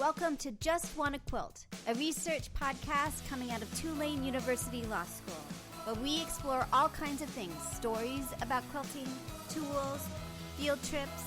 Welcome to JustWannaQuilt, a research podcast coming out of Tulane University Law School, where we explore all kinds of things, stories about quilting, tools, field trips,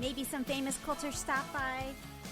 maybe some famous quilters stop by,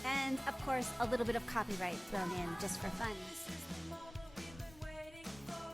and, of course, a little bit of copyright thrown in just for fun.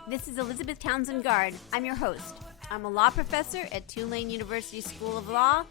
This is Elizabeth Townsend Guard. I'm your host. I'm a law professor at Tulane University School of Law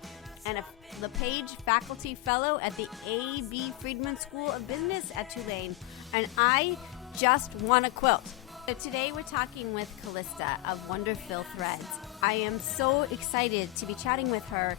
and a LePage Faculty Fellow at the A.B. Friedman School of Business at Tulane, and I just want to quilt. So today we're talking with Calista of Wonderfil Threads. I am so excited to be chatting with her.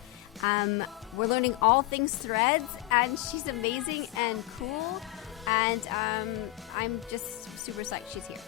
We're learning all things threads, and she's amazing and cool, and I'm just super psyched she's here.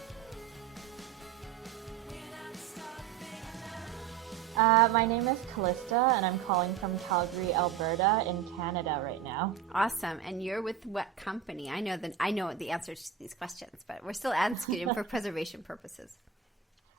My name is Calista, and I'm calling from Calgary, Alberta, in Canada right now. Awesome. And you're with what company? I know the answers to these questions, but we're still asking them for preservation purposes.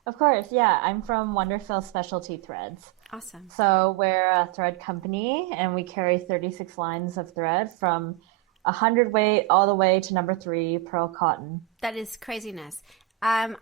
Of course, yeah. I'm from Wonderfil Specialty Threads. Awesome. So we're a thread company, and we carry 36 lines of thread from 100 weight all the way to number 3 pearl cotton. That is craziness. I'm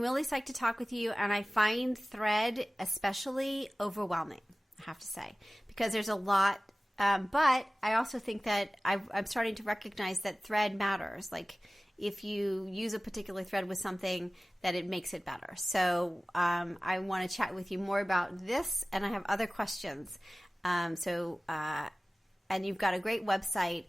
really psyched to talk with you, and I find thread especially overwhelming, I have to say, because there's a lot, but I also think that I'm starting to recognize that thread matters. Like, if you use a particular thread with something, that it makes it better. So I want to chat with you more about this, and I have other questions. And you've got a great website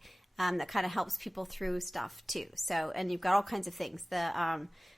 that kind of helps people through stuff too. So, and you've got all kinds of things.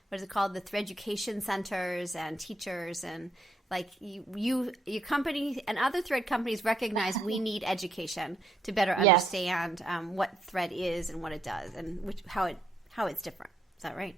What is it called? The Threaducation centers and teachers, and like your company and other thread companies recognize we need education to better understand what thread is and what it does, and how it's different. Is that right?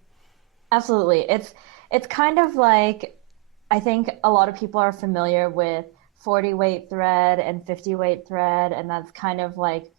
Absolutely. It's kind of like, I think a lot of people are familiar with 40 weight thread and 50 weight thread, and that's kind of like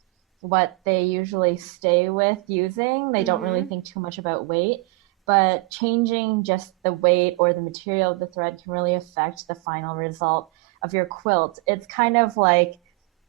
what they usually stay with using. They don't really think too much about weight, but changing just the weight or the material of the thread can really affect the final result of your quilt. It's kind of like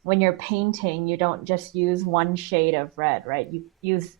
when you're painting, you don't just use one shade of red, right? You use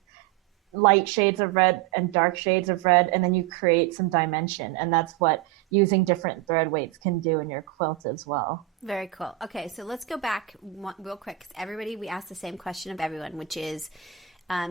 light shades of red and dark shades of red, and then you create some dimension. And that's what using different thread weights can do in your quilt as well. Very cool. Okay, so let's go back real quick, because everybody, we ask the same question of everyone, which is,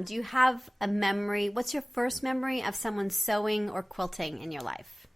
do you have a memory? What's your first memory of someone sewing or quilting in your life?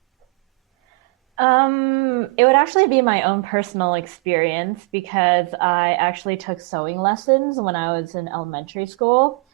It would actually be my own personal experience, because I actually took sewing lessons when I was in elementary school.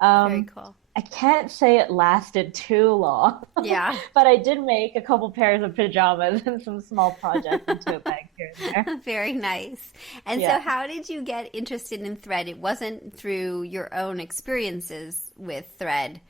Very cool. I can't say it lasted too long. Yeah. But I did make a couple pairs of pajamas and some small projects into a bag here and there. Very nice. And so how did you get interested in thread? It wasn't through your own experiences with thread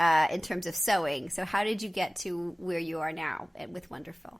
in terms of sewing. So how did you get to where you are now with Wonderfil?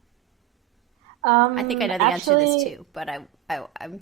I think I know the answer to this too, but I'm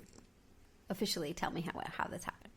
officially tell me how this happened.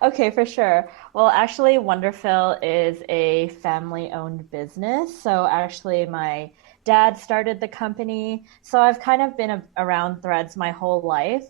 Okay, for sure. Well, actually, Wonderfil is a family-owned business. So actually, my dad started the company. So I've kind of been around threads my whole life.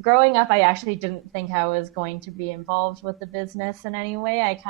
Growing up, I actually didn't think I was going to be involved with the business in any way.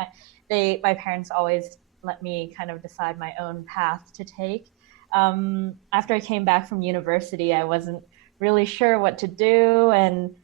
My parents always let me kind of decide my own path to take. After I came back from university, I wasn't really sure what to do, and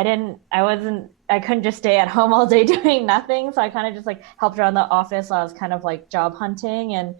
I couldn't just stay at home all day doing nothing. So I kind of just like helped around the office. I was kind of like job hunting, and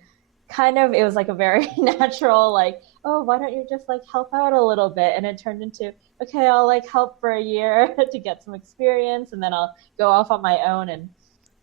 it was like a very natural, like, oh, why don't you just like help out a little bit? And it turned into, okay, I'll like help for a year to get some experience, and then I'll go off on my own. And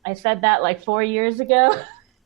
I said that like 4 years ago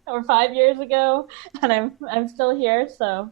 or 5 years ago, and I'm still here. So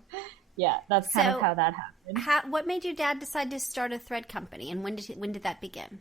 yeah, that's kind of how that happened. What made your dad decide to start a thread company, and when did that begin?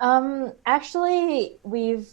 Actually, we've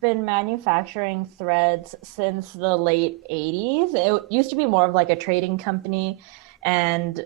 been manufacturing threads since the late 80s. It used to be more of like a trading company, and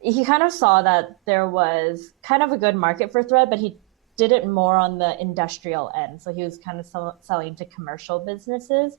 he kind of saw that there was kind of a good market for thread, but he did it more on the industrial end. So he was kind of selling to commercial businesses,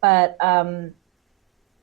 but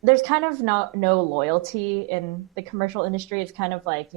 there's kind of no loyalty in the commercial industry. It's kind of like,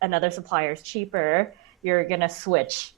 another supplier is cheaper, you're going to switch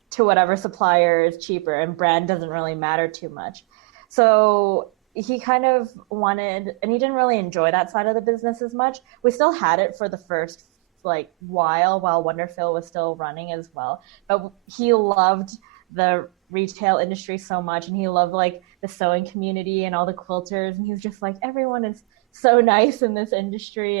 to whatever supplier is cheaper, and brand doesn't really matter too much. So he kind of wanted, and he didn't really enjoy that side of the business as much. We still had it for the first like while Wonderfil was still running as well, but he loved the retail industry so much, and he loved like the sewing community and all the quilters, and he was just like, everyone is so nice in this industry.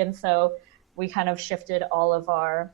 And so we kind of shifted all of our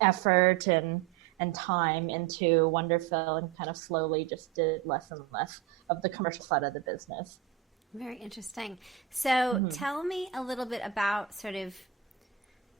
effort and time into Wonderfil, and kind of slowly just did less and less of the commercial side of the business. Very interesting. So tell me a little bit about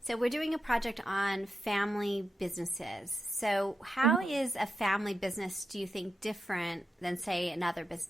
so we're doing a project on family businesses. So how is a family business, do you think, different than, say, another business?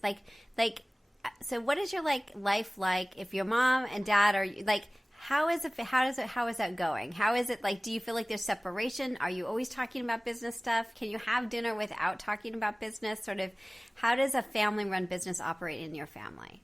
So what is your life like if your mom and dad are like, how is that going? How is it like, do you feel like there's separation? Are you always talking about business stuff? Can you have dinner without talking about business? Sort of, how does a family run business operate in your family?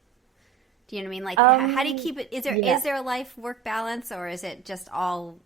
Do you know what I mean? Like, how do you keep it? Is there a life-work balance, or is it just all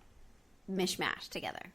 mishmash together?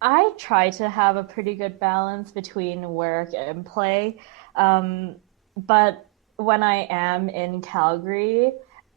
I try to have a pretty good balance between work and play. But when I am in Calgary,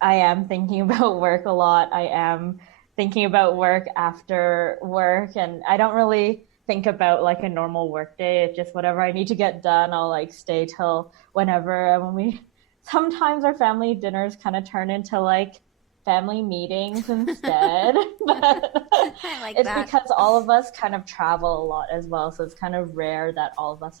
I am thinking about work a lot. I am thinking about work after work, and I don't really think about like a normal work day. It's just whatever I need to get done, I'll like stay till whenever. And sometimes our family dinners kind of turn into like family meetings instead. But I like it's that. because all of us kind of travel a lot as well. So it's kind of rare that all of us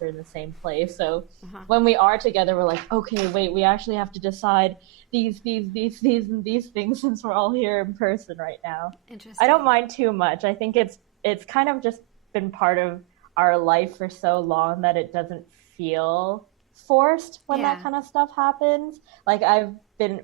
are in the same place. So when we are together, we're like, okay, wait, we actually have to decide these, and these things, since we're all here in person right now. Interesting. I don't mind too much. I think it's kind of just been part of our life for so long that it doesn't feel forced when that kind of stuff happens. Like I've been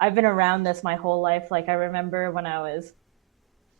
around this my whole life. Like I remember when I was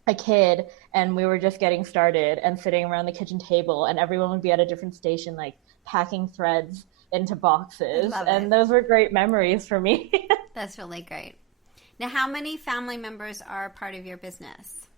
a kid and we were just getting started and sitting around the kitchen table, and everyone would be at a different station, like packing threads into boxes. And those were great memories for me. That's really great. Now, how many family members are part of your business?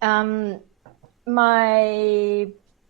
My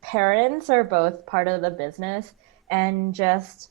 parents are both part of the business, and just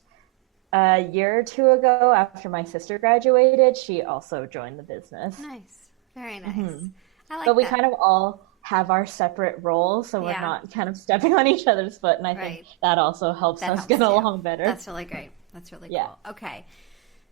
a year or two ago, after my sister graduated, she also joined the business. Nice. Very nice. I like But we that. kind of all have our separate roles, so we're not kind of stepping on each other's foot, and I think that also helps us get along better. That's really great. That's really cool. Okay.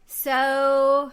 So,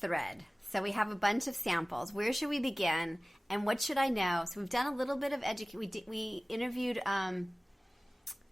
thread. So we have a bunch of samples. Where should we begin, and what should I know? So we've done a little bit of We interviewed.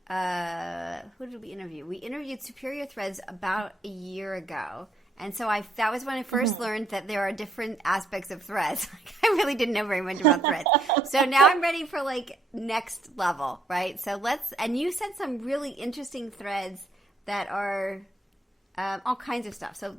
Who did we interview? We interviewed Superior Threads about a year ago. And so that was when I first learned that there are different aspects of threads. I really didn't know very much about threads. So now I'm ready for like next level, right? So and you said some really interesting threads that are all kinds of stuff. So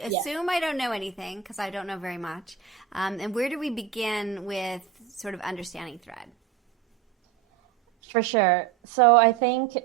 assume I don't know anything, because I don't know very much. And where do we begin with sort of understanding thread? For sure. So I think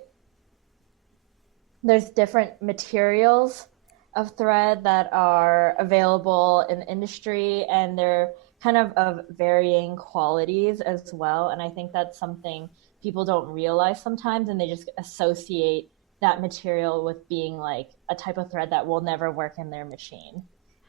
there's different materials of thread that are available in the industry, and they're kind of varying qualities as well. And I think that's something people don't realize sometimes, and they just associate that material with being like a type of thread that will never work in their machine.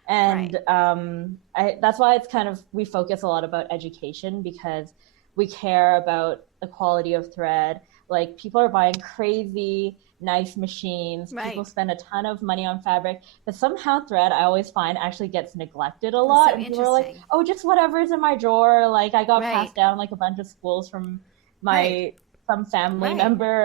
And that's why it's kind of, we focus a lot about education, because we care about the quality of thread. Like, people are buying crazy nice machines. People spend a ton of money on fabric, but somehow thread, I always find, actually gets neglected a lot. So and people are like, oh, just whatever's in my drawer. Like, I got passed down like a bunch of spools from some family member,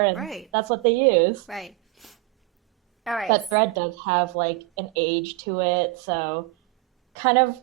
and that's what they use. Right. All right. But thread does have like an age to it, so kind of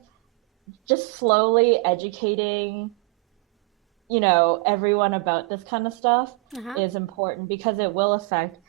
just slowly educating everyone about this kind of stuff is important, because it will affect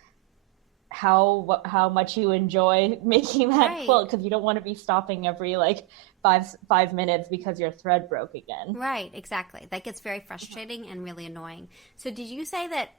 how much you enjoy making that quilt, because you don't want to be stopping every like five minutes because your thread broke again. Right, exactly. That gets very frustrating and really annoying. So did you say that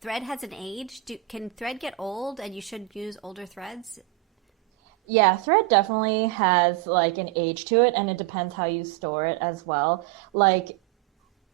thread has an age? Can thread get old and you should use older threads? Yeah, thread definitely has like an age to it, and it depends how you store it as well. Like,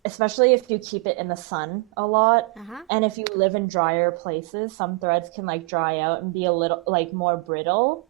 especially if you keep it in the sun a lot. Uh-huh. And if you live in drier places, some threads can like dry out and be a little like more brittle.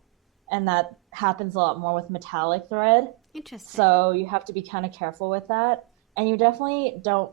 And that happens a lot more with metallic thread. Interesting. So you have to be kind of careful with that. And you definitely don't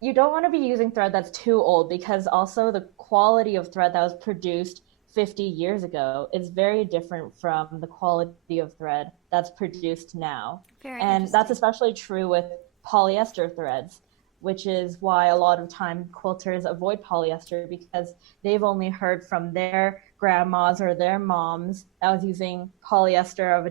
want to be using thread that's too old, because also the quality of thread that was produced 50 years ago is very different from the quality of thread that's produced now. Very And that's interesting. especially true with polyester threads, which is why a lot of time quilters avoid polyester, because they've only heard from their grandmas or their moms that was using polyester of a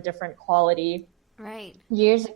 different quality Right. years ago,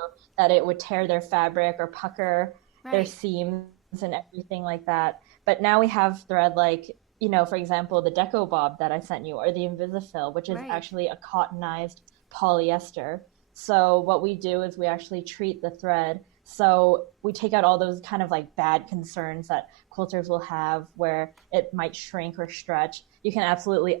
that it would tear their fabric or pucker their Right. seams and everything like that. But now we have thread like, for example, the Deco Bob that I sent you, or the Invisifil, which is Right. actually a cottonized polyester. So what we do is we actually treat the thread. So we take out all those kind of like bad concerns that quilters will have where it might shrink or stretch. You can absolutely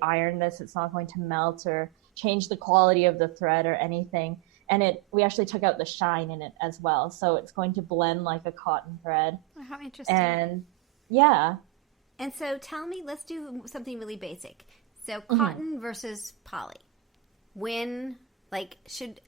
iron this. It's not going to melt or change the quality of the thread or anything. And we actually took out the shine in it as well. So it's going to blend like a cotton thread. Oh, how interesting. And yeah. And so tell me, let's do something really basic. So Mhm. cotton versus poly. When, like,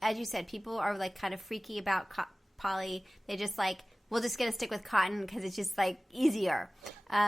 as you said, people are like kind of freaky about poly. They just like, we're just going to stick with cotton because it's just like easier.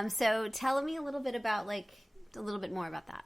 So tell me a little bit about a little bit more about that.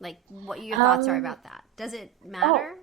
Like what your thoughts are about that. Does it matter?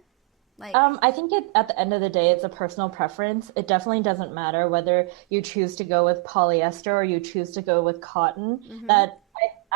I think at the end of the day, it's a personal preference. It definitely doesn't matter whether you choose to go with polyester or you choose to go with cotton. Mm-hmm. That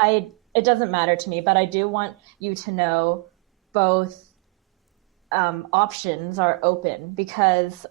it doesn't matter to me, but I do want you to know both options are open, because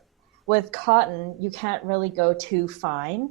with cotton, you can't really go too fine.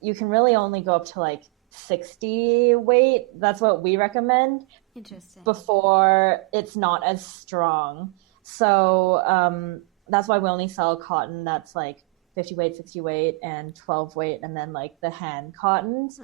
You can really only go up to like 60 weight. That's what we recommend Interesting. before it's not as strong. So that's why we only sell cotton that's like 50 weight, 60 weight, and 12 weight, and then like the hand cottons.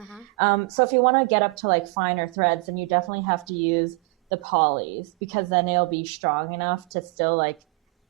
So if you want to get up to like finer threads, then you definitely have to use the polys, because then it'll be strong enough to still like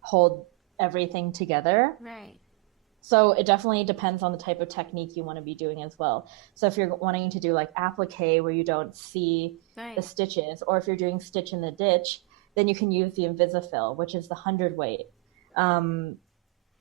hold everything together. Right. So it definitely depends on the type of technique you want to be doing as well. So if you're wanting to do like applique where you don't see the stitches, or if you're doing stitch in the ditch, then you can use the Invisifil, which is the 100 weight. Then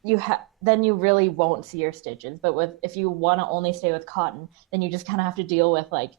you really won't see your stitches. But if you want to only stay with cotton, then you just kind of have to deal with like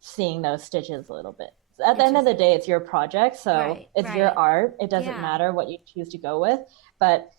seeing those stitches a little bit. So at the end of the day, it's your project, so it's your art. It doesn't matter what you choose to go with, but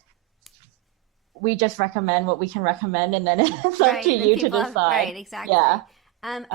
we just recommend what we can recommend, and then it's up to you to decide. Right, exactly. Yeah.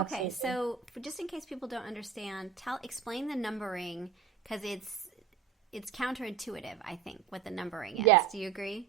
Okay, so just in case people don't understand, explain the numbering, because it's counterintuitive, I think, what the numbering is. Yeah. Do you agree?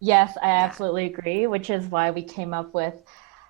Yes, I absolutely agree, which is why we came up with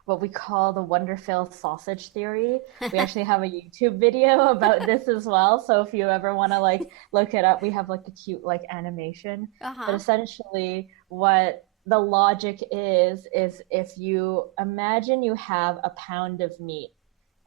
what we call the Wonderfil sausage theory. We actually have a YouTube video about this as well. So if you ever want to like look it up, we have like a cute like animation. But essentially what the logic is if you imagine you have a pound of meat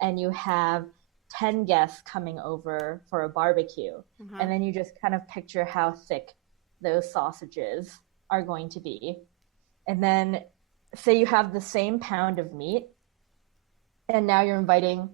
and you have 10 guests coming over for a barbecue, and then you just kind of picture how thick those sausages are going to be. And then say you have the same pound of meat, and now you're inviting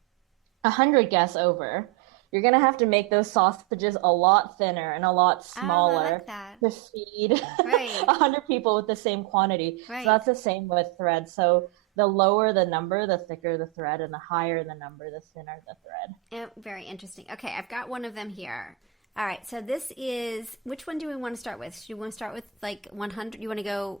100 guests over. You're going to have to make those sausages a lot thinner and a lot smaller to feed 100 people with the same quantity. So that's the same with thread. So the lower the number, the thicker the thread, and the higher the number, the thinner the thread. Yeah, very interesting. Okay, I've got one of them here. All right, so this is, which one do we want to start with? Do you want to start with like 100? You want to go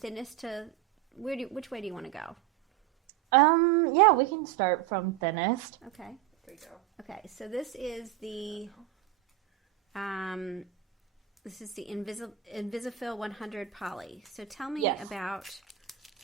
thinnest to which way do you want to go? Yeah, we can start from thinnest. Okay. There you go. Okay, so this is the Invisifil 100 poly. So tell me about.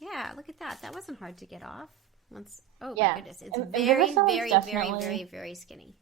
Yeah, look at that. That wasn't hard to get off. My goodness, it's very, very, very, very, very skinny.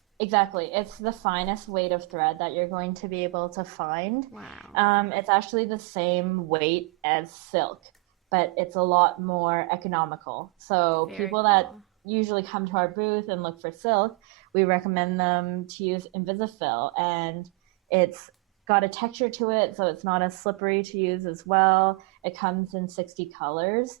Exactly. It's the finest weight of thread that you're going to be able to find. Wow. It's actually the same weight as silk, but it's a lot more economical. So people that usually come to our booth and look for silk, we recommend them to use Invisifil, and it's got a texture to it, so it's not as slippery to use as well. It comes in 60 colors,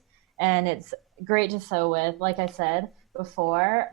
and it's great to sew with. Like I said before,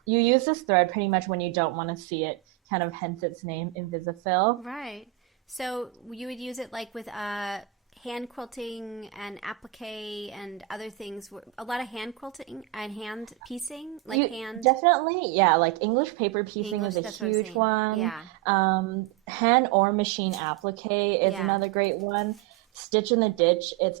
you use this thread pretty much when you don't want to see it, kind of hence its name, Invisifil. Right. So you would use it like with hand quilting and applique and other things. A lot of hand quilting and hand piecing, like hand. Definitely, yeah. Like English paper piecing English, is a that's what I'm huge saying. one. Yeah. Hand or machine applique is Yeah. another great one. Stitch in the ditch, it's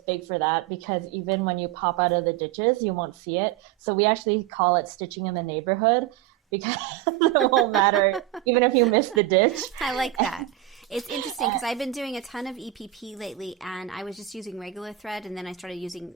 big for that because even when you pop out of the ditches, you won't see it. So we actually call it stitching in the neighborhood because it won't matter even if you miss the ditch. I like that. It's interesting because I've been doing a ton of EPP lately, and I was just using regular thread, and then I started using,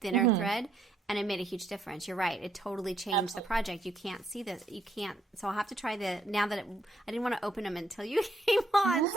thinner thread, and it made a huge difference. You're right; it totally changed the project. You can't see this. You can't. So I'll have to try now that I didn't want to open them until you came on.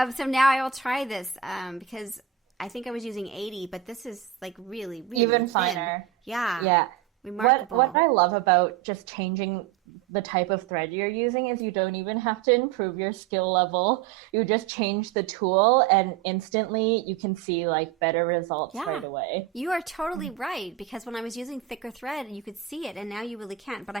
So now I will try this because I think I was using 80, but this is like really, really Even thin. finer. Yeah. Yeah. Remarkable. What I love about just changing the type of thread you're using is you don't even have to improve your skill level. You just change the tool and instantly you can see like better results right away. You are totally right because when I was using thicker thread, you could see it and now you really can't. But I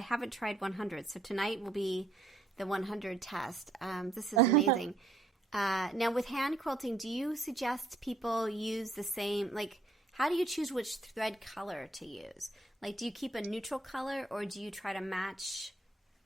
haven't tried 100. So tonight will be the 100 test. This is amazing. Now with hand quilting, do you suggest people use the same, like how do you choose which thread color to use? Like, do you keep a neutral color or do you try to match?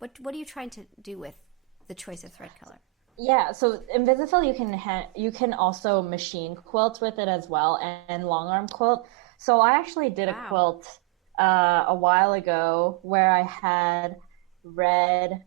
What are you trying to do with the choice of thread color? Yeah, so Invisifil you can also machine quilt with it as well and long arm quilt. So I actually did a quilt a while ago where I had red,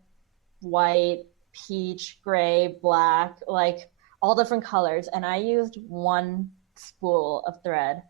white, peach, gray, black, like all different colors, and I used one spool of thread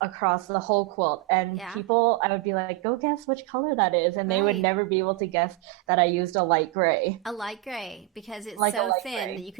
across the whole quilt, and people, I would be like, go guess which color that is, and they would never be able to guess that I used a light gray. A light gray because it's like so thin that you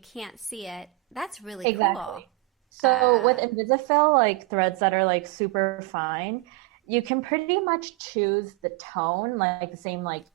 can't see it. That's really cool. So with Invisifil, like threads that are like super fine, you can pretty much choose the tone, like the same like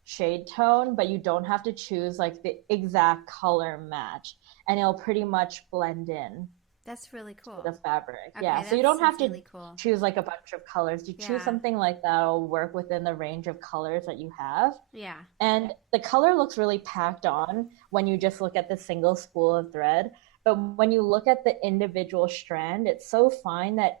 shade tone, but you don't have to choose like the exact color match, and it'll pretty much blend in. That's really cool. The fabric. Okay, so you don't have to really cool. choose like a bunch of colors. You choose something like that'll work within the range of colors that you have. Yeah. And the color looks really packed on when you just look at the single spool of thread. But when you look at the individual strand, it's so fine that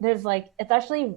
there's like, it's actually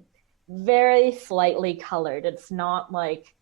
very slightly colored. It's not like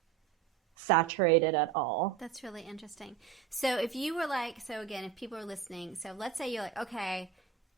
saturated at all. That's really interesting. So if you were like, so again, if people are listening, so let's say you're like, okay,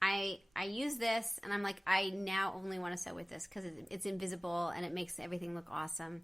I use this and I'm like, I now only want to sew with this because it's invisible and it makes everything look awesome.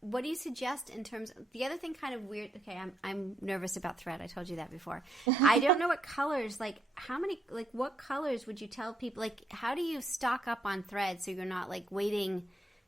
What do you suggest in terms of the other thing? Kind of weird. Okay, I'm nervous about thread. I told you that before. I don't know what colors. Like how many? Like what colors would you tell people? Like how do you stock up on thread so you're not like waiting?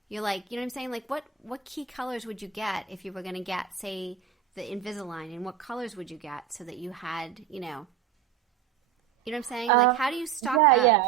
You're like, you know what I'm saying? Like what key colors would you get if you were going to get, say, the Invisalign, and what colors would you get so that you had, you know what I'm saying? Like how do you stock up? Yeah.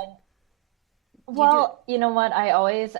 Well, you know what? I always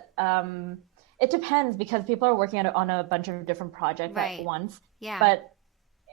it depends because people are working on a bunch of different projects at once. Yeah. But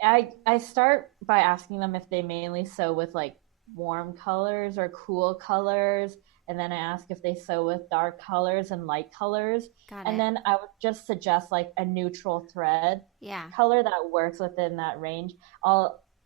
I start by asking them if they mainly sew with like warm colors or cool colors, and then I ask if they sew with dark colors and light colors. And then I would just suggest like a neutral thread color that works within that range.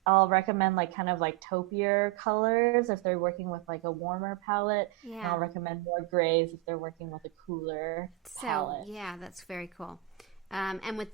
I'll recommend like kind of like taupier colors if they're working with like a warmer palette. Yeah. And I'll recommend more grays if they're working with a cooler palette. Yeah, that's very cool. And with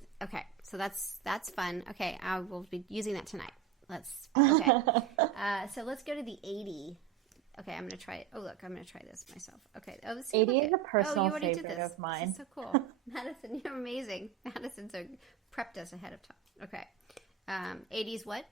so that's fun. Okay, I will be using that tonight. So let's go to the 80. Okay, I'm gonna try it. Oh look, I'm gonna try this myself. Okay. Oh, this 80 is a personal favorite of mine. This is so cool. Madison, you're amazing. Madison's prepped us ahead of time. Okay. 80 is what?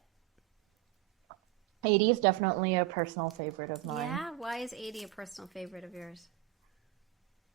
80 is definitely a personal favorite of mine. Yeah? Why is 80 a personal favorite of yours?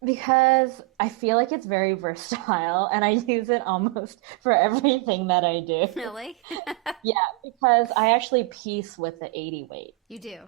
Because I feel like it's very versatile and I use it almost for everything that I do. Really? Yeah, because I actually piece with the 80 weight. You do?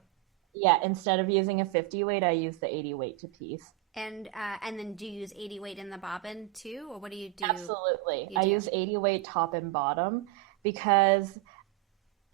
Yeah, instead of using a 50 weight, I use the 80 weight to piece. And then do you use 80 weight in the bobbin too? Or what do you do? Absolutely. I use 80 weight top and bottom because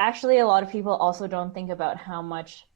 actually a lot of people also don't think about how much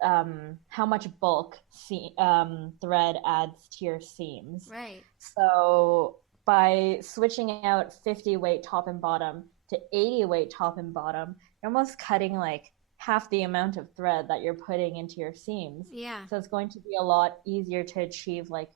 how much bulk thread adds to your seams. Right. So by switching out 50 weight top and bottom to 80 weight top and bottom, you're almost cutting like half the amount of thread that you're putting into your seams. Yeah. So it's going to be a lot easier to achieve like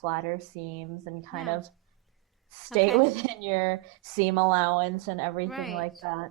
flatter seams and kind of stay within your seam allowance and everything like that.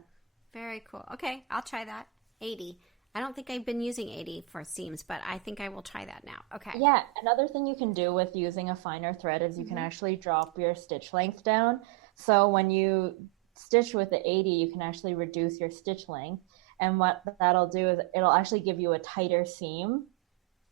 Very cool. Okay, I'll try that. 80. I don't think I've been using 80 for seams, but I think I will try that now. Okay. Yeah, another thing you can do with using a finer thread is you can actually drop your stitch length down. So when you stitch with the 80, you can actually reduce your stitch length. And what that'll do is it'll actually give you a tighter seam,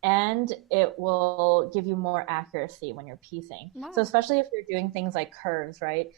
and it will give you more accuracy when you're piecing. Wow. So especially if you're doing things like curves, right?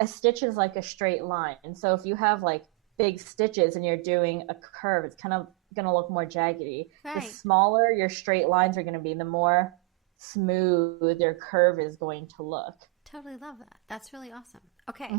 A stitch is like a straight line. And so if you have like big stitches and you're doing a curve, it's kind of going to look more jaggedy. Right. The smaller your straight lines are going to be, the more smooth your curve is going to look. Totally love that. That's really awesome. Okay.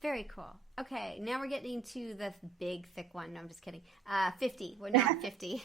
Very cool. Okay, now we're getting to the big, thick one. No, I'm just kidding. 50. We're now at 50.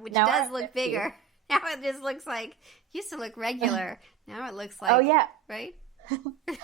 Which does look 50. Bigger. Now it just looks like, used to look regular. Now it looks like, right?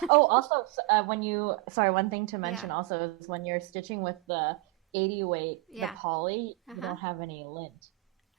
Also, one thing to mention also is when you're stitching with the 80 weight, the poly, you don't have any lint.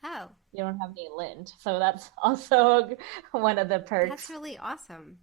Oh. You don't have any lint. So that's also one of the perks. That's really awesome.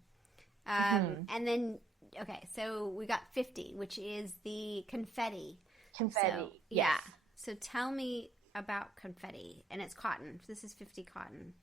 And then, okay, so we got 50, which is the confetti. Confetti, so, yeah. So tell me about confetti, and it's cotton. This is 50 cotton.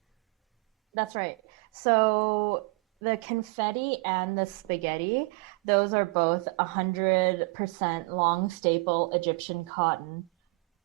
That's right. So the confetti and the spaghetti, those are both 100% long staple Egyptian cotton.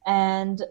And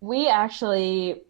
we actually,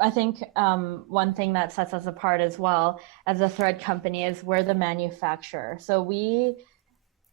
I think one thing that sets us apart as well as a thread company is we're the manufacturer. So we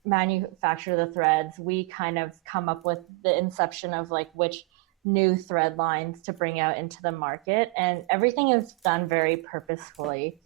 manufacture the threads. We kind of come up with the inception of like which new thread lines to bring out into the market, and everything is done very purposefully.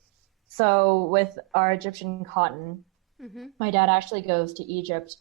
So with our Egyptian cotton, my dad actually goes to Egypt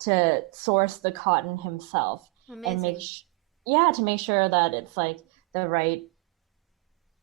to source the cotton himself. Amazing. And to make sure that it's like the right,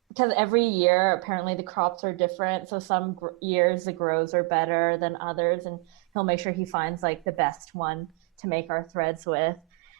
because every year apparently the crops are different. So some years the grows are better than others, and he'll make sure he finds like the best one to make our threads with.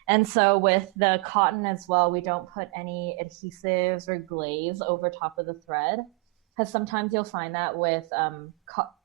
And so with the cotton as well, we don't put any adhesives or glaze over top of the thread, because sometimes you'll find that with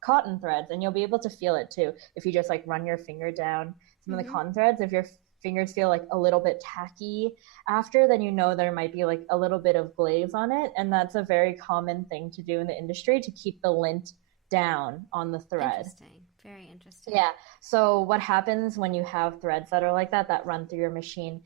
cotton threads, and you'll be able to feel it too. If you just like run your finger down some of the cotton threads, if your fingers feel like a little bit tacky after, then you know there might be like a little bit of glaze on it. And that's a very common thing to do in the industry to keep the lint down on the thread. Interesting. Very interesting. Yeah. So what happens when you have threads that are like that run through your machine,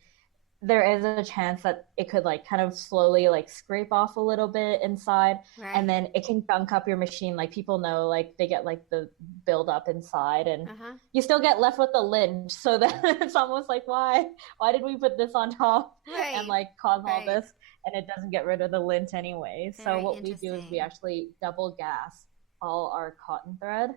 there is a chance that it could like kind of slowly like scrape off a little bit inside, and then it can gunk up your machine. Like people know, like they get like the build up inside, and you still get left with the lint. So that it's almost like, why did we put this on top and like cause all this, and it doesn't get rid of the lint anyway. So what we do is we actually double gas all our cotton thread.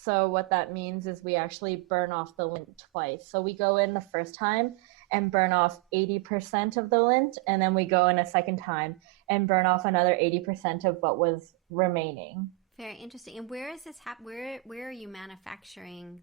So what that means is we actually burn off the lint twice. So we go in the first time and burn off 80% of the lint, and then we go in a second time and burn off another 80% of what was remaining. Very interesting. And where is this where are you manufacturing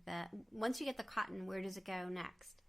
once you get the cotton, where does it go next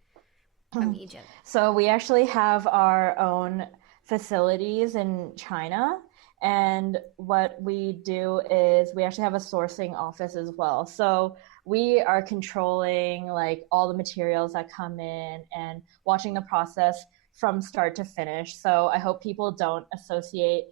from Egypt? So we actually have our own facilities in China. And what we do is we actually have a sourcing office as well. So we are controlling like all the materials that come in and watching the process from start to finish. So I hope people don't associate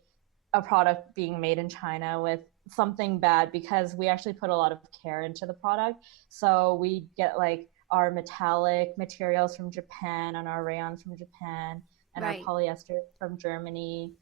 a product being made in China with something bad, because we actually put a lot of care into the product. So we get like our metallic materials from Japan and our rayons from Japan and our polyester from Germany,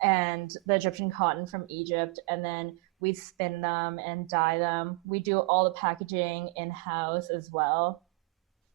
and the Egyptian cotton from Egypt, and then we spin them and dye them. We do all the packaging in-house as well,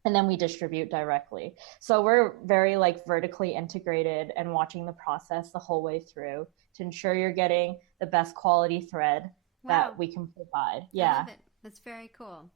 and then we distribute directly. So we're very like vertically integrated and watching the process the whole way through to ensure you're getting the best quality thread that we can provide. Yeah. I love it. That's very cool.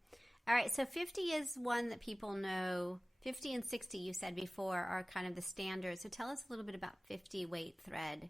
All right, so 50 is one that people know. 50 and 60, you said before, are kind of the standard. So tell us a little bit about 50 weight thread,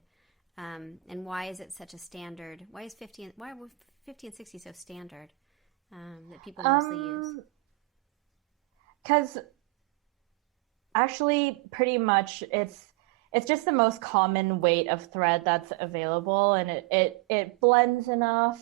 and why is it such a standard? Why are 50 and 60 so standard that people mostly use? Because actually, pretty much it's just the most common weight of thread that's available, and it blends enough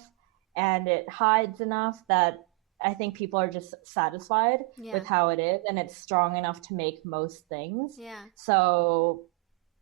and it hides enough that I think people are just satisfied with how it is, and it's strong enough to make most things. Yeah. So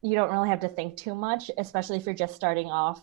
you don't really have to think too much, especially if you're just starting off.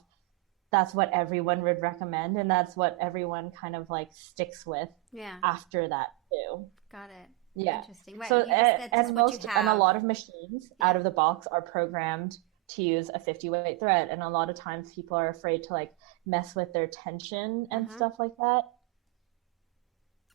That's what everyone would recommend, and that's what everyone kind of like sticks with after that too. Got it. Yeah. Interesting. Right. So and a lot of machines out of the box are programmed to use a 50 weight thread, and a lot of times people are afraid to like mess with their tension and stuff like that.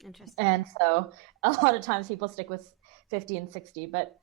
Interesting. And so a lot of times people stick with 50 and 60, but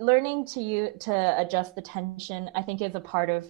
learning to adjust the tension, I think, is a part of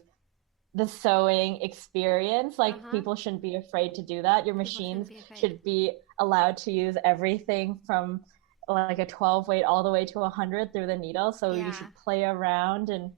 the sewing experience. Like people shouldn't be afraid to do that. Your machines should be allowed to use everything from like a 12 weight all the way to 100 through the needle. So you should play around, and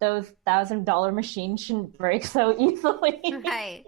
those $1,000 machines shouldn't break so easily. Right.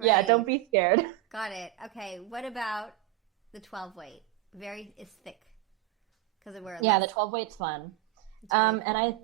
Yeah, don't be scared. Got it. Okay. What about the 12 weight? It's thick because it wears. Yeah, the 12 weight's fun. And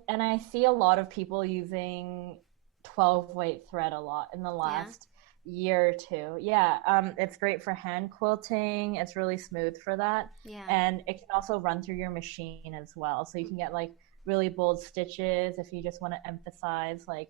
I see a lot of people using 12 weight thread a lot in the last year or two. Yeah, it's great for hand quilting. It's really smooth for that. Yeah. And it can also run through your machine as well. So you can get like really bold stitches if you just want to emphasize like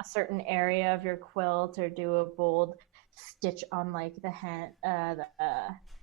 a certain area of your quilt, or do a bold stitch on like the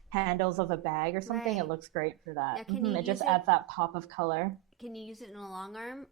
handles of a bag or something. It looks great for that. It just adds that pop of color. Can you use it in a long arm,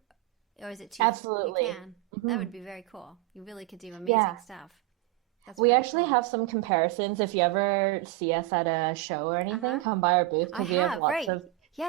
or is it too? Absolutely. You can. That would be very cool. You really could do amazing stuff. We actually have some comparisons. If you ever see us at a show or anything, come by our booth, because we have lots of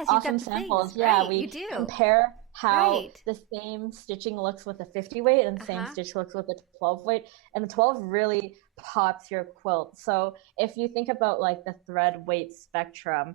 awesome samples. Yeah, we compare how the same stitching looks with a 50 weight and the same stitch looks with a 12 weight, and the 12 really pops your quilt. So if you think about like the thread weight spectrum,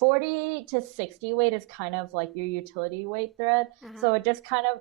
40 to 60 weight is kind of like your utility weight thread. So it just kind of,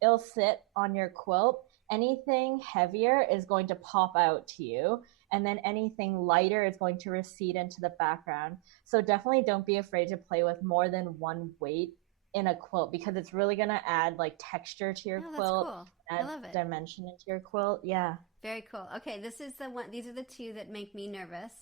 it'll sit on your quilt. Anything heavier is going to pop out to you, and then anything lighter is going to recede into the background. So definitely don't be afraid to play with more than one weight in a quilt, because it's really going to add like texture to your quilt. Cool. Add I love it. Dimension into your quilt. Yeah. Very cool. Okay, this is the one. These are the two that make me nervous.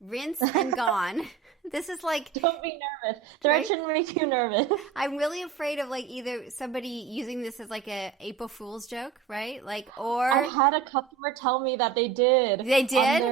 Rinse and gone. This is like... Don't be nervous. Thread shouldn't make you nervous. I'm really afraid of like either somebody using this as like a April Fool's joke, right? Like, or... I had a customer tell me that they did. They did?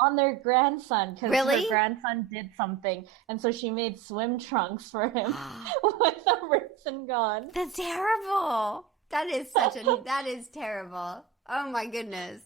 On their grandson, because her grandson did something, and so she made swim trunks for him with a rinse and gone. That's terrible. That is terrible. Oh my goodness.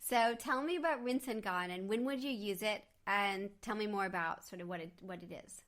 So tell me about rinse and gone, and when would you use it? And tell me more about sort of what it is.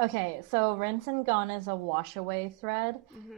Okay, so rinse and gone is a wash away thread.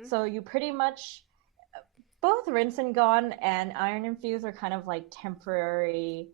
So you pretty much, both rinse and gone and iron infuse are kind of like temporary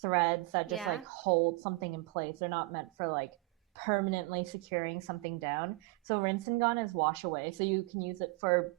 threads that just like hold something in place. They're not meant for like permanently securing something down. So rinse and gone is wash away. So you can use it for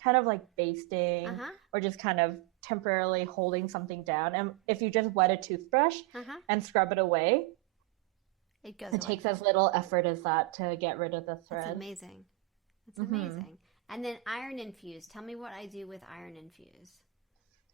kind of like basting or just kind of temporarily holding something down. And if you just wet a toothbrush and scrub it away, it takes as little effort as that to get rid of the thread. That's amazing. That's amazing. And then iron infuse. Tell me what I do with iron infuse.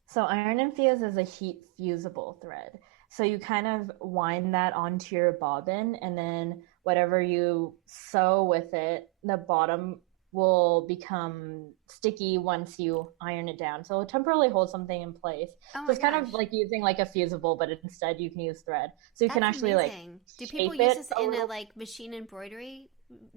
So iron infuse is a heat fusible thread. So you kind of wind that onto your bobbin, and then whatever you sew with it, the bottom will become sticky once you iron it down. So it'll temporarily hold something in place. So it's kind of like using like a fusible, but instead you can use thread. So you can actually amazing. Do people use this in a like machine embroidery?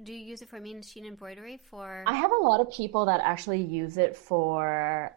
Do you use it for machine embroidery for? I have a lot of people that actually use it for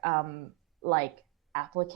like applique.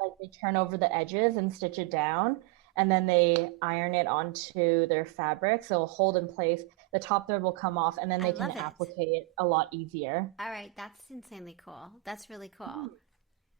Like they turn over the edges and stitch it down, and then they iron it onto their fabric, so it'll hold in place. The top thread will come off, and then they can applique it a lot easier. All right, that's insanely cool. That's really cool.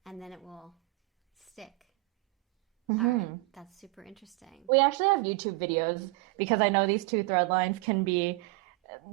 And then it will stick. All right. Hmm. That's super interesting. We actually have YouTube videos because I know these two thread lines can be,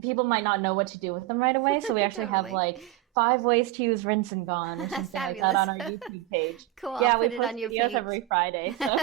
people might not know what to do with them right away. So we actually have Totally. like 5 ways to use rinse and gone or something like that Fabulous. on our YouTube page. Cool. I'll Yeah, we put it post on your videos page. every Friday. So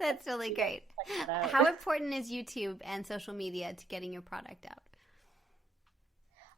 That's really you guys great. check that out. How important is YouTube and social media to getting your product out?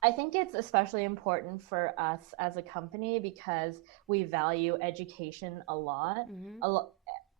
I think it's especially important for us as a company because we value education a lot. Mm-hmm. A lo-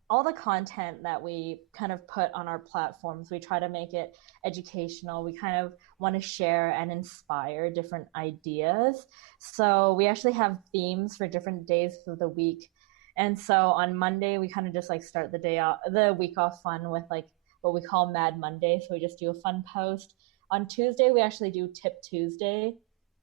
all the content that we kind of put on our platforms, we try to make it educational. We kind of want to share and inspire different ideas. So we actually have themes for different days of the week. And so on Monday, we kind of just like start the day off, the week off fun with like what we call Mad Monday. So we just do a fun post. On Tuesday, we actually do Tip Tuesday.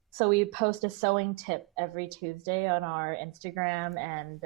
So we post a sewing tip every Tuesday on our Instagram and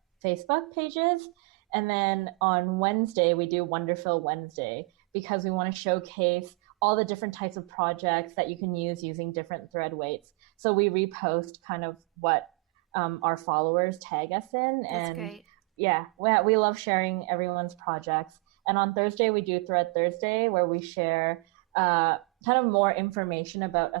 Facebook pages. And then on Wednesday, we do Wonderfil Wednesday because we want to showcase all the different types of projects that you can use using different thread weights. So we repost kind of what our followers tag us in. That's And great. yeah, we love sharing everyone's projects. And on Thursday, we do Thread Thursday where we share kind of more information about a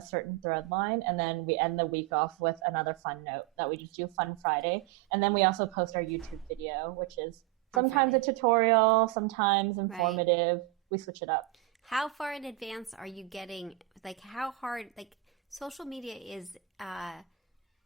certain thread line. And then we end the week off with another fun note that we just do Fun Friday. And then we also post our YouTube video, which is On sometimes a Friday. tutorial, sometimes Right. informative. We switch it up. How far in advance are you getting? Like, how hard? Like, social media is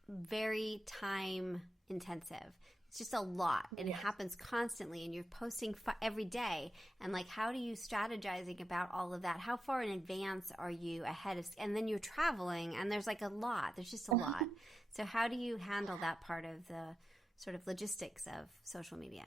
very time intensive. It's just a lot, and it Yes. happens constantly, and you're posting every day. And like, how do you strategizing about all of that? How far in advance are you ahead of? And then you're traveling, and there's like a lot. There's just a lot. So how do you handle that part of the sort of logistics of social media?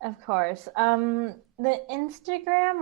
Of course. The Instagram,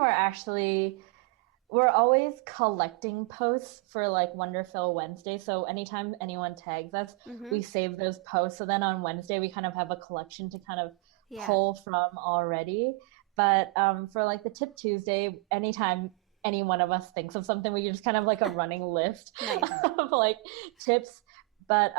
we're always collecting posts for like Wonderfil Wednesday. So anytime anyone tags us, Mm-hmm. we save those posts. So then on Wednesday, we kind of have a collection to kind of Yeah. pull from already. But for like the Tip Tuesday, anytime any one of us thinks of something, we just kind of like a running list Nice. of like tips. But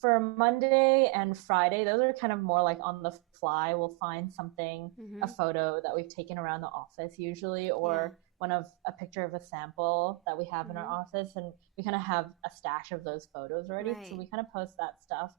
for Monday and Friday, those are kind of more like on the fly. We'll find something, a Mm-hmm. photo that we've taken around the office usually, Yeah. or one of a picture of a sample that we have in our Mm-hmm. office, and we kind of have a stash of those photos already. So Right. we kind of post that stuff.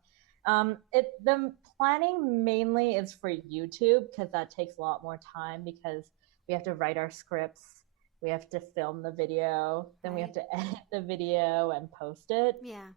The planning mainly is for YouTube because that takes a lot more time because we have to write our scripts, we have to film the video, then we have Right. to edit the video and post it. Yeah.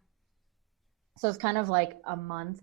So it's kind of like a month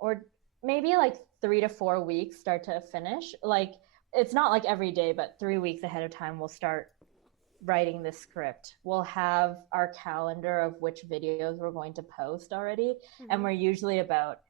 or maybe like 3 to 4 weeks start to finish. Like it's not like every day, but 3 weeks ahead of time, we'll start writing the script. We'll have our calendar of which videos we're going to post already. And Mm-hmm. we're usually about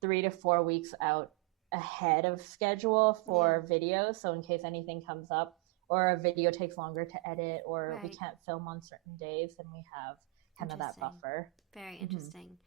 3 to 4 weeks out ahead of schedule Yeah. for videos. So in case anything comes up or a video takes longer to edit or we Right. can't film on certain days, then we have kind of that Interesting. buffer. Very Mm-hmm. interesting.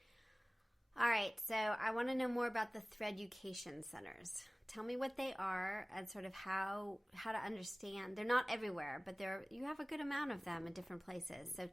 All right, so I want to know more about the Thread Education Centers. Tell me what they are and sort of how to understand. They're not everywhere, but you have a good amount of them in different places. So,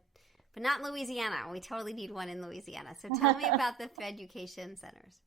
but not in Louisiana. We totally need one in Louisiana. So tell me about the Thread Education Centers.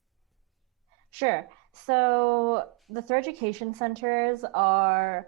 Sure. So the third education centers are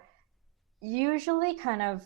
usually kind of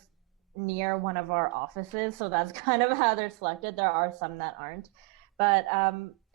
near one of our offices. So that's kind of how they're selected. There are some that aren't. But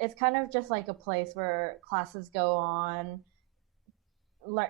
it's kind of just like a place where classes go on,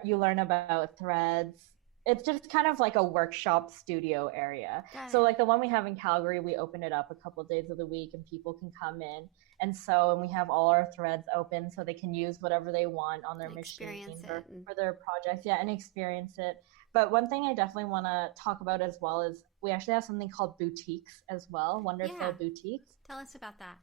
you learn about threads. It's just kind of like a workshop studio area. Got So it. like the one we have in Calgary, we open it up a couple of days of the week and people can come in and sew, and we have all our threads open so they can use whatever they want on their Experience machines it. or for their projects, yeah, and experience it. But one thing I definitely want to talk about as well is we actually have something called boutiques as well, Yeah. Wonderfil boutiques. Tell us about that.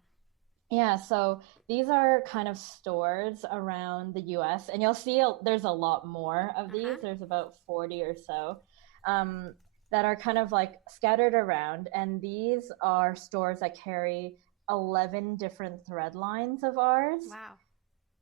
Yeah, so these are kind of stores around the US, and you'll see there's a lot more of Uh-huh. these. There's about 40 or so that are kind of like scattered around. And these are stores that carry 11 different thread lines of ours. Wow.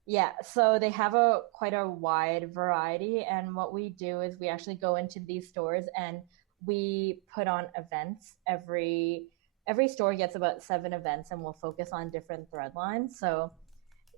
Yeah, so they have a quite a wide variety. And what we do is we actually go into these stores and we put on events every store gets about 7 events and we'll focus on different thread lines. So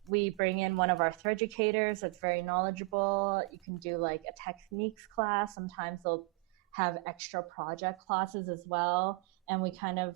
we bring in one of our thread educators that's very knowledgeable. You can do like a techniques class. Sometimes they'll have extra project classes as well. And we kind of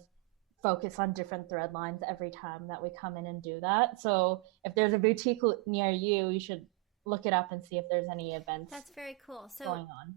focus on different thread lines every time that we come in and do that. So if there's a boutique near you, you should look it up and see if there's any events. That's very cool. So going on.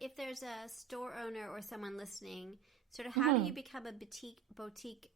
If there's a store owner or someone listening, sort of how do you become a boutique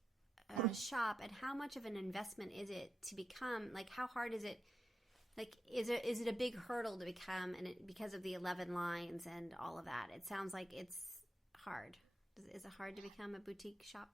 shop, and how much of an investment is it to become? Like, how hard is it? Like, is it a big hurdle to become, because of the 11 lines and all of that? It sounds like it's hard. Is it hard to become a boutique shop?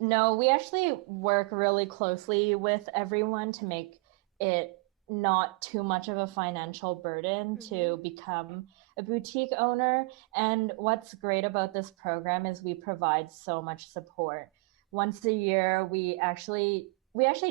No, we actually work really closely with everyone to make it not too much of a financial burden to become a boutique owner. And what's great about this program is we provide so much support. Once a year, we actually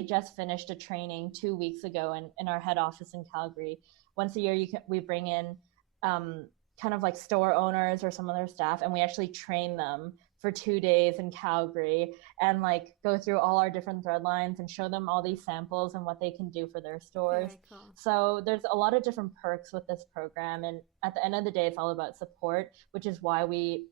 just finished a training 2 weeks ago in our head office in Calgary. Once a year, we bring in kind of like store owners or some of their staff, and we actually train them for 2 days in Calgary and like go through all our different thread lines and show them all these samples and what they can do for their stores. Very cool. So there's a lot of different perks with this program. And at the end of the day, it's all about support, which is why we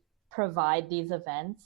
provide these events,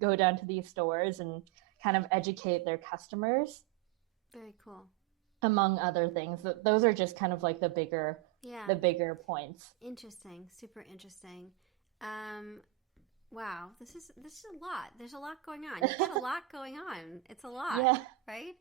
go down to these stores and kind of educate their customers. Very cool. Among other things. Those are just kind of like the bigger points. Interesting. Super interesting. Wow, this is a lot. There's a lot going on. You've got a lot going on. It's a lot, right?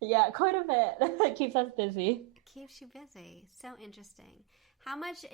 Yeah, quite a bit. It keeps us busy. It keeps you busy. So interesting. How much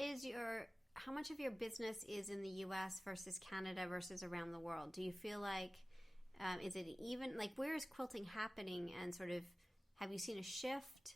of your business is in the U.S. versus Canada versus around the world? Do you feel like, is it even, like, where is quilting happening, and sort of, have you seen a shift?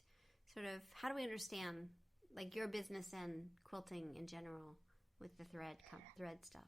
Sort of, how do we understand, like, your business and quilting in general with the thread stuff?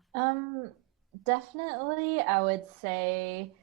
Definitely, I would say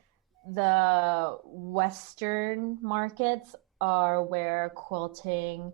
the Western markets are where quilting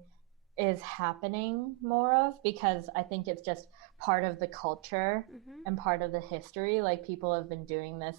is happening more of, because I think it's just part of the culture and part of the history. Like, people have been doing this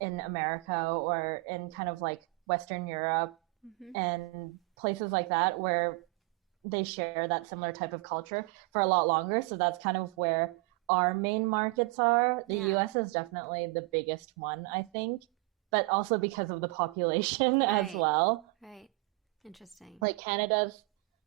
in America or in kind of like Western Europe and places like that where they share that similar type of culture for a lot longer. So that's kind of where our main markets are. The US is definitely the biggest one, I think, but also because of the population as well. Right. Interesting. Like, Canada's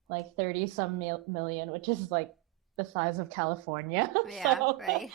like 30 some million, which is like the size of California. Yeah, so, right.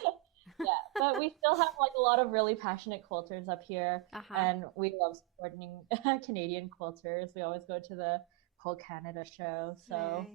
Yeah, but we still have like a lot of really passionate quilters up here, and we love supporting Canadian quilters. We always go to the Quilt Canada show. So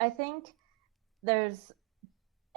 I think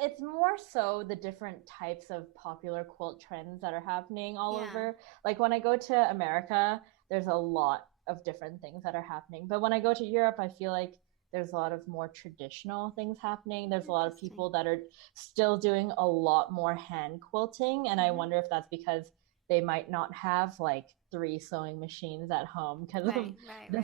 it's more so the different types of popular quilt trends that are happening all over. Like, when I go to America, there's a lot of different things that are happening. But when I go to Europe, I feel like there's a lot of more traditional things happening. There's a lot of people that are still doing a lot more hand quilting. And I wonder if that's because they might not have like 3 sewing machines at home because of the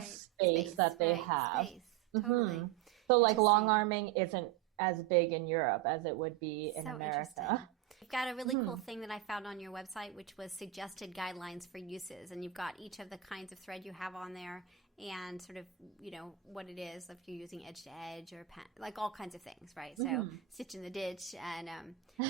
space that they have. Totally. So like, long arming isn't as big in Europe as it would be in America. You've got a really cool thing that I found on your website, which was suggested guidelines for uses. And you've got each of the kinds of thread you have on there, and sort of, you know, what it is, if you're using edge to edge or like all kinds of things, right? So stitch in the ditch. And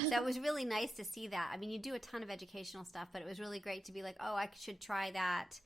so it was really nice to see that. I mean, you do a ton of educational stuff, but it was really great to be like, oh, I should try that.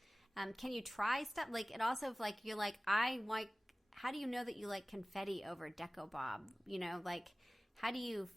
Can you try stuff? Like, it also, like, you're like, how do you know that you like confetti over Deco Bob? You know, like, how do you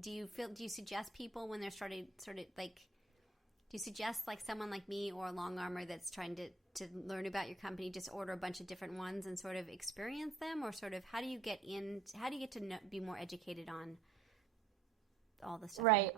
do you suggest people when they're sort of like, do you suggest like someone like me or a long armor that's trying to learn about your company, just order a bunch of different ones and sort of experience them? Or sort of, how do you get to be more educated on all the stuff? Right.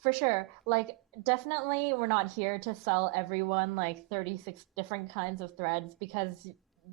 For sure. Like, definitely we're not here to sell everyone like 36 different kinds of threads, because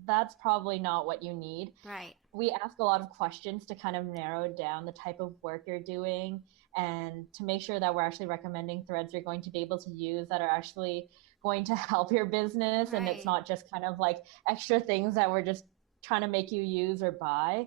that's probably not what you need. Right. We ask a lot of questions to kind of narrow down the type of work you're doing, and to make sure that we're actually recommending threads you're going to be able to use that are actually going to help your business. And it's not just kind of like extra things that we're just trying to make you use or buy.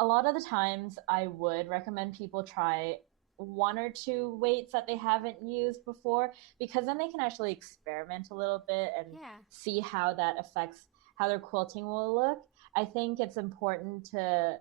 A lot of the times I would recommend people try one or two weights that they haven't used before, because then they can actually experiment a little bit and see how that affects how their quilting will look. I think it's important to,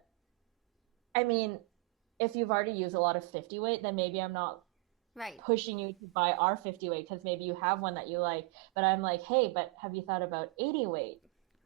I mean, if you've already used a lot of 50 weight, then maybe I'm not pushing you to buy our 50 weight because maybe you have one that you like. But I'm like, hey, but have you thought about 80 weight?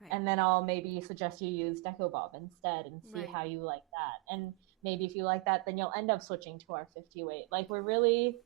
Right. And then I'll maybe suggest you use Deco Bob instead and see how you like that. And maybe if you like that, then you'll end up switching to our 50 weight. Like, we're really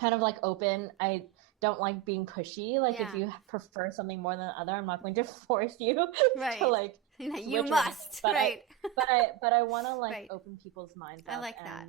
kind of like open. I don't like being pushy. Like, if you prefer something more than the other, I'm not going to force you to like you must. But I want to like open people's minds up. I like that.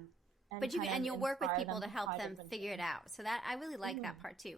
But you'll work with people to help them figure it out. So that I really like that part too.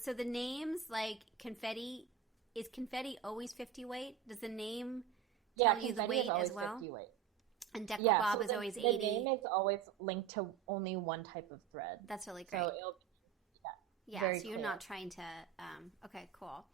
So the names like confetti. Is confetti always 50 weight? Does the name tell you the weight as well? 50 weight. And Deco Bob is always 80. The name is always linked to only one type of thread. That's really great. So it'll so you're not trying to. Okay, cool.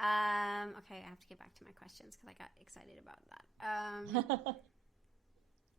Okay, I have to get back to my questions because I got excited about that.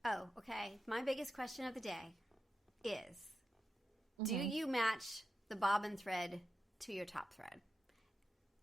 Oh, okay. My biggest question of the day is: do you match the bobbin thread to your top thread?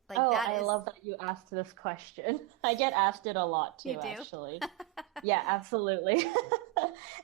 Like I love that you asked this question. I get asked it a lot too, actually. Yeah, absolutely.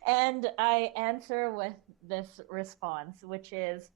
And I answer with this response, which is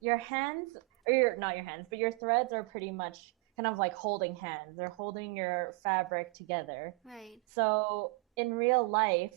your hands, or not your hands, but your threads are pretty much kind of like holding hands. They're holding your fabric together. Right. So in real life,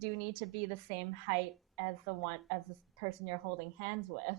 do you need to be the same height as the person you're holding hands with?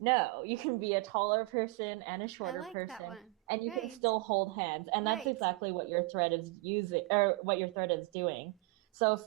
No, you can be a taller person and a shorter person, and you can still hold hands. And that's exactly what your thread is using, or what your thread is doing. So,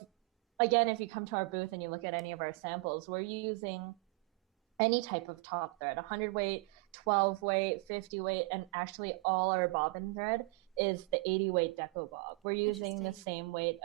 if you come to our booth and you look at any of our samples, we're using any type of top thread, 100 weight, 12 weight, 50 weight, and actually all our bobbin thread is the 80 weight Deco Bob. We're using the same weight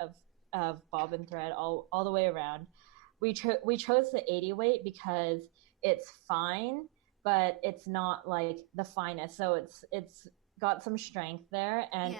of bobbin thread all the way around. We chose the 80 weight because it's fine, but it's not like the finest. So it's got some strength there, and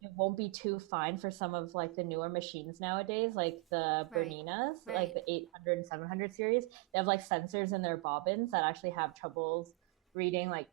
it won't be too fine for some of like the newer machines nowadays, like the Berninas, like the 800 and 700 series. They have like sensors in their bobbins that actually have troubles reading like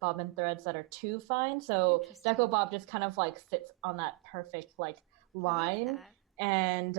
bobbin threads that are too fine. So Deco Bob just kind of like sits on that perfect like line. And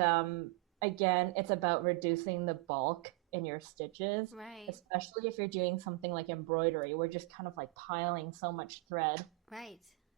again, it's about reducing the bulk in your stitches, especially if you're doing something like embroidery. We're just kind of like piling so much thread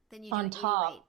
then you on top.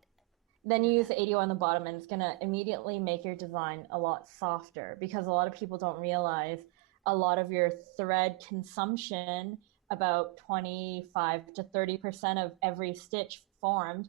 Then you use the 80 on the bottom, and it's going to immediately make your design a lot softer, because a lot of people don't realize a lot of your thread consumption, about 25 to 30% of every stitch formed,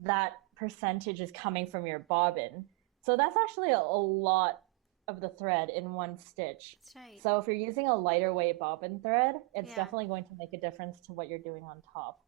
that percentage is coming from your bobbin. So that's actually a lot of the thread in one stitch. That's right. So if you're using a lighter weight bobbin thread, it's definitely going to make a difference to what you're doing on top.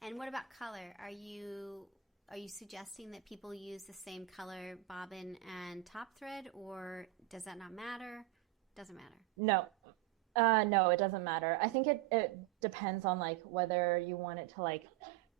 And what about color? Are you suggesting that people use the same color bobbin and top thread, or does that not matter? Doesn't matter. No, it doesn't matter. I think it depends on like whether you want it to like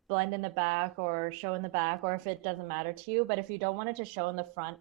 blend in the back or show in the back, or if it doesn't matter to you. But if you don't want it to show in the front,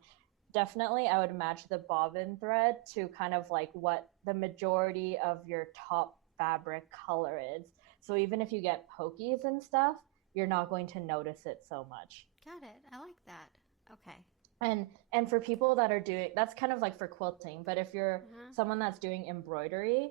definitely I would match the bobbin thread to kind of like what the majority of your top fabric color is. So even if you get pokies and stuff, you're not going to notice it so much. Got it. I like that. Okay. And for people that are doing, that's kind of like for quilting, but if you're someone that's doing embroidery,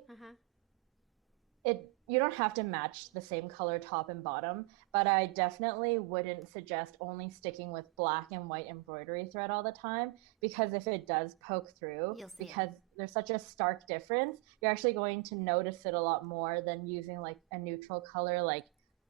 you don't have to match the same color top and bottom, but I definitely wouldn't suggest only sticking with black and white embroidery thread all the time, because if it does poke through, because there's such a stark difference, you're actually going to notice it a lot more than using like a neutral color, like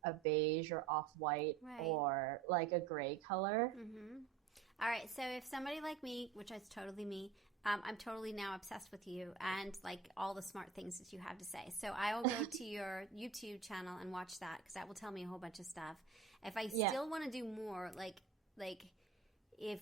a beige or off-white or like a gray color. All right, so if somebody like me, which is totally me, I'm totally now obsessed with you and like all the smart things that you have to say. So I will go to your YouTube channel and watch that, because that will tell me a whole bunch of stuff. If I still want to do more, like if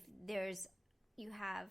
you have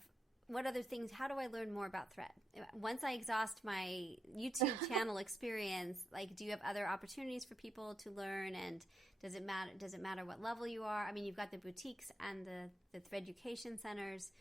what other things, how do I learn more about thread? Once I exhaust my YouTube channel experience, like, do you have other opportunities for people to learn? And does it matter what level you are? I mean, you've got the boutiques and the thread education centers,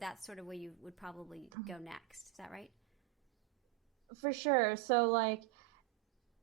that's sort of where you would probably go next. Is that right? For sure. So like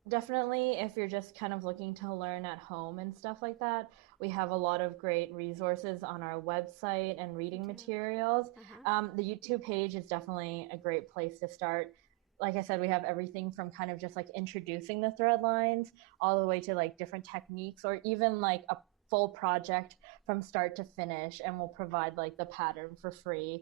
definitely if you're just kind of looking to learn at home and stuff like that, we have a lot of great resources on our website and reading materials. The YouTube page is definitely a great place to start. Like I said, we have everything from kind of just like introducing the thread lines all the way to like different techniques, or even like a full project from start to finish, and we'll provide like the pattern for free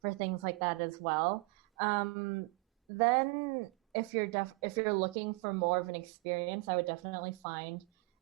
for things like that as well. Then if you're looking for more of an experience, I would definitely find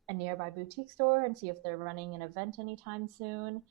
a nearby boutique store and see if they're running an event anytime soon.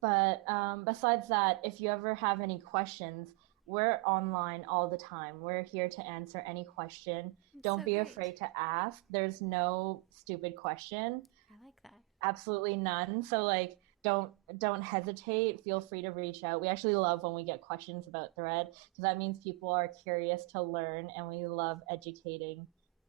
But besides that, if you ever have any questions, we're online all the time. We're here to answer any question. Don't be afraid to ask. There's no stupid question. I like that. Absolutely none. So like don't hesitate. Feel free to reach out. We actually love when we get questions about thread, because that means people are curious to learn, and we love educating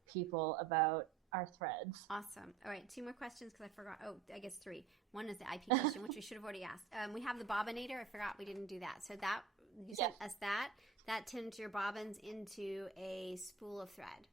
people about our threads. Awesome. All right, 2 more questions because I forgot. Oh, I guess 3. One is the IP question, which we should have already asked. We have the bobbinator. I forgot we didn't do that. So that you sent us that turns your bobbins into a spool of thread.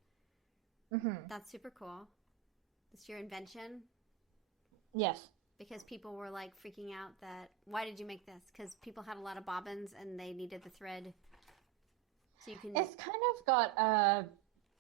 That's super cool. It's your invention. Yes. Because people were like freaking out that, why did you make this? Because people had a lot of bobbins and they needed the thread. So you can. It's kind of got a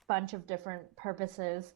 bunch of different purposes.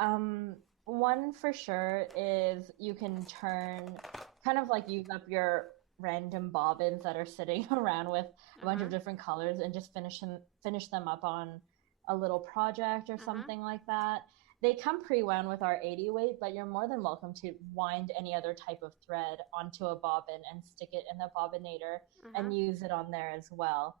One for sure is you can kind of like use up your random bobbins that are sitting around with a bunch of different colors and just finish them up on a little project or something like that. They come pre-wound with our 80 weight, but you're more than welcome to wind any other type of thread onto a bobbin and stick it in the bobbinator and use it on there as well.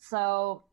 So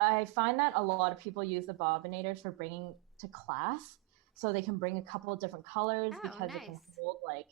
I find that a lot of people use the bobbinators for bringing to class, so they can bring a couple of different colors because it can hold like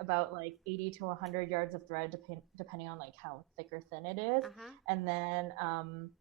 about like 80 to 100 yards of thread depending on like how thick or thin it is. And then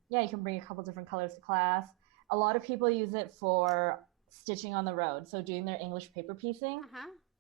you can bring a couple different colors to class. A lot of people use it for stitching on the road, so doing their English paper piecing.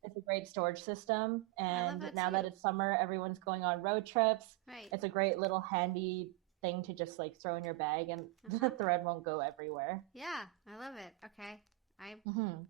It's a great storage system, and now that it's summer, everyone's going on road trips. It's a great little handy thing to just like throw in your bag, and the thread won't go everywhere. Yeah, I love it. Okay.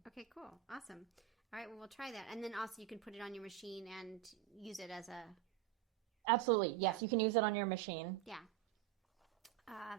Okay, cool. Awesome. All right, well, we'll try that. And then also you can put it on your machine and use it as a... Absolutely. Yes, you can use it on your machine. Yeah.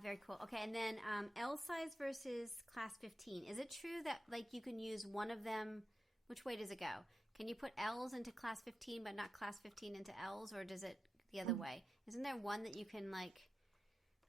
Very cool. Okay, and then L size versus class 15. Is it true that like you can use one of them? Which way does it go? Can you put L's into class 15 but not class 15 into L's, or does it the other way? Isn't there one that you can like...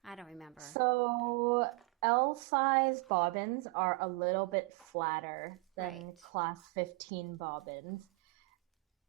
I don't remember. So L size bobbins are a little bit flatter than class 15 bobbins.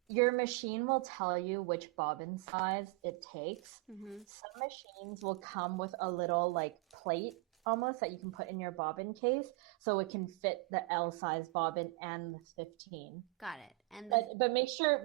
Your machine will tell you which bobbin size it takes. Some machines will come with a little like plate almost that you can put in your bobbin case, so it can fit the L size bobbin and the 15. Got it. And but make sure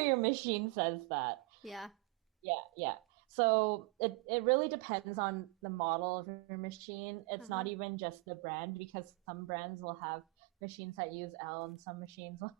your machine says that. Yeah. Yeah. So it really depends on the model of your machine. It's not even just the brand, because some brands will have machines that use L, and some machines will,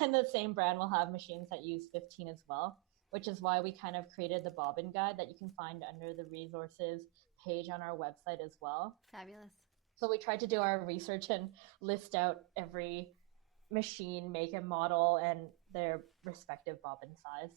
and the same brand will have machines that use 15 as well, which is why we kind of created the bobbin guide that you can find under the resources page on our website as well. Fabulous. So we tried to do our research and list out every machine, make and model, and their respective bobbin size.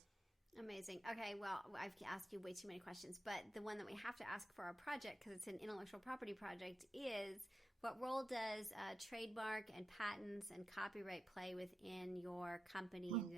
Amazing. Okay, well, I've asked you way too many questions, but the one that we have to ask for our project, because it's an intellectual property project, is what role does trademark and patents and copyright play within your company and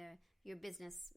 your business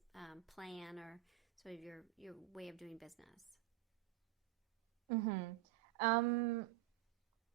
plan, or sort of your way of doing business?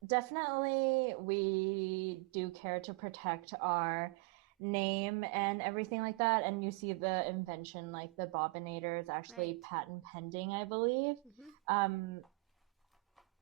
Definitely, we do care to protect our name and everything like that. And you see the invention, like the bobbinator, is actually patent pending, I believe.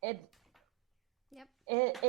It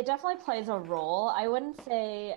definitely plays a role. I wouldn't say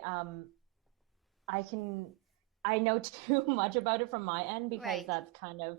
I know too much about it from my end, because that's kind of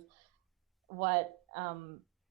what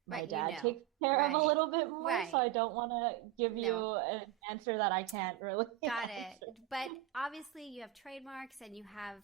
my Right, dad takes care of a Right. little bit more. Right. So I don't want to give you No. an answer that I can't really Got answer. it. But obviously, you have trademarks and you have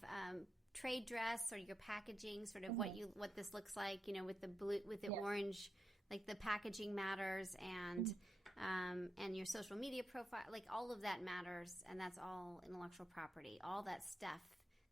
trade dress or your packaging, sort of what this looks like. With the blue, with the orange, like the packaging matters, and your social media profile, like all of that matters, and that's all intellectual property. All that stuff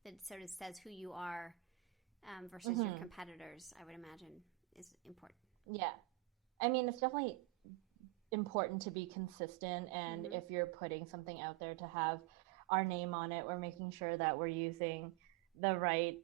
that sort of says who you are versus your competitors, I would imagine, is important. Yeah. I mean, it's definitely important to be consistent, and if you're putting something out there, to have our name on it. We're making sure that we're using the right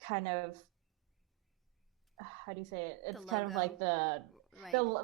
kind of, how do you say it? It's kind of like the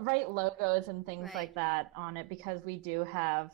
right logos and things like that on it, because we do have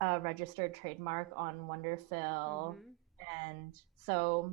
a registered trademark on Wonderfil. And so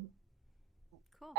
Cool.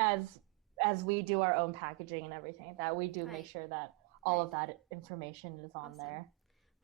as we do our own packaging and everything like that, we do make sure that all of that information is on there.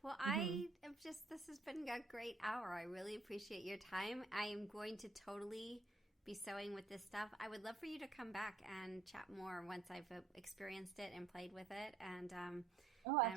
Well, I am this has been a great hour. I really appreciate your time. I am going to totally be sewing with this stuff. I would love for you to come back and chat more once I've experienced it and played with it. And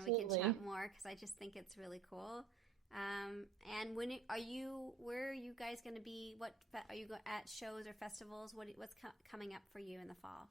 we can chat more, because I just think it's really cool. And where are you guys going to be? What are you at, shows or festivals? What's coming up for you in the fall?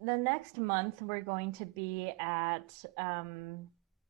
The next month we're going to be at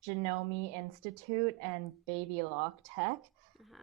Genome Institute and Baby Lock Tech,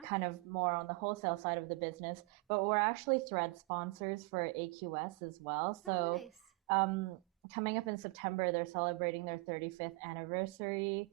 kind of more on the wholesale side of the business. But we're actually thread sponsors for AQS as well. So coming up in September, they're celebrating their 35th anniversary.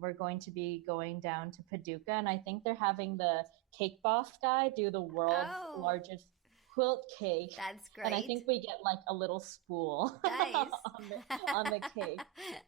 We're going to be going down to Paducah, and I think they're having the Cake Boss guy do the world's largest quilt cake. That's great. And I think we get like a little spool nice. on the cake.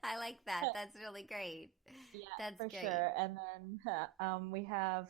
I like that. That's really great. Yeah, that's for great. Sure. And then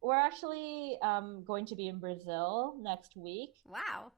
we're actually going to be in Brazil next week. Wow.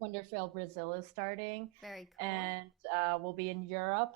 Wonderfil Brazil is starting. Very cool. And we'll be in Europe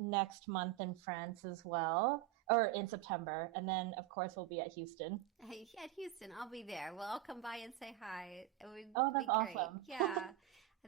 next month, in France as well, or in September. And then, of course, we'll be at Houston. Hey, at Houston, I'll be there. Well, I'll come by and say hi. It would that's be great. awesome. Yeah,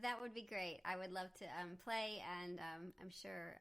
that would be great. I would love to play, and I'm sure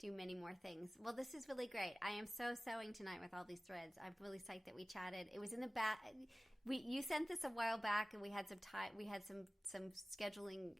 do many more things. Well, this is really great. I am so sewing tonight with all these threads. I'm really psyched that we chatted. It was in the back. You sent this a while back, and we had some time. We had some scheduling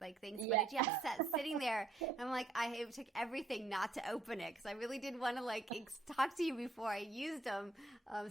like things, but it just sat sitting there. And I'm like, it took everything not to open it, because I really did want to talk to you before I used them.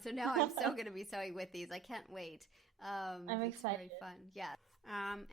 So now I'm so going to be sewing with these. I can't wait. I'm excited. It's very fun. Yeah.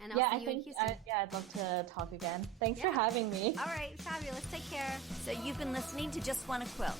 And I'll see you in Houston. I'd love to talk again. Thanks for having me. All right, fabulous. Take care. So you've been listening to Just Wanna Quilt,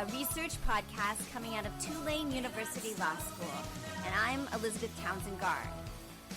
a research podcast coming out of Tulane University Law School. And I'm Elizabeth Townsend Gard.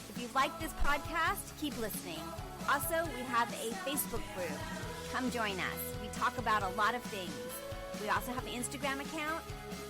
If you like this podcast, keep listening. Also, we have a Facebook group. Come join us. We talk about a lot of things. We also have an Instagram account.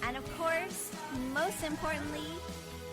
And of course, most importantly,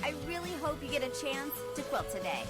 I really hope you get a chance to quilt today.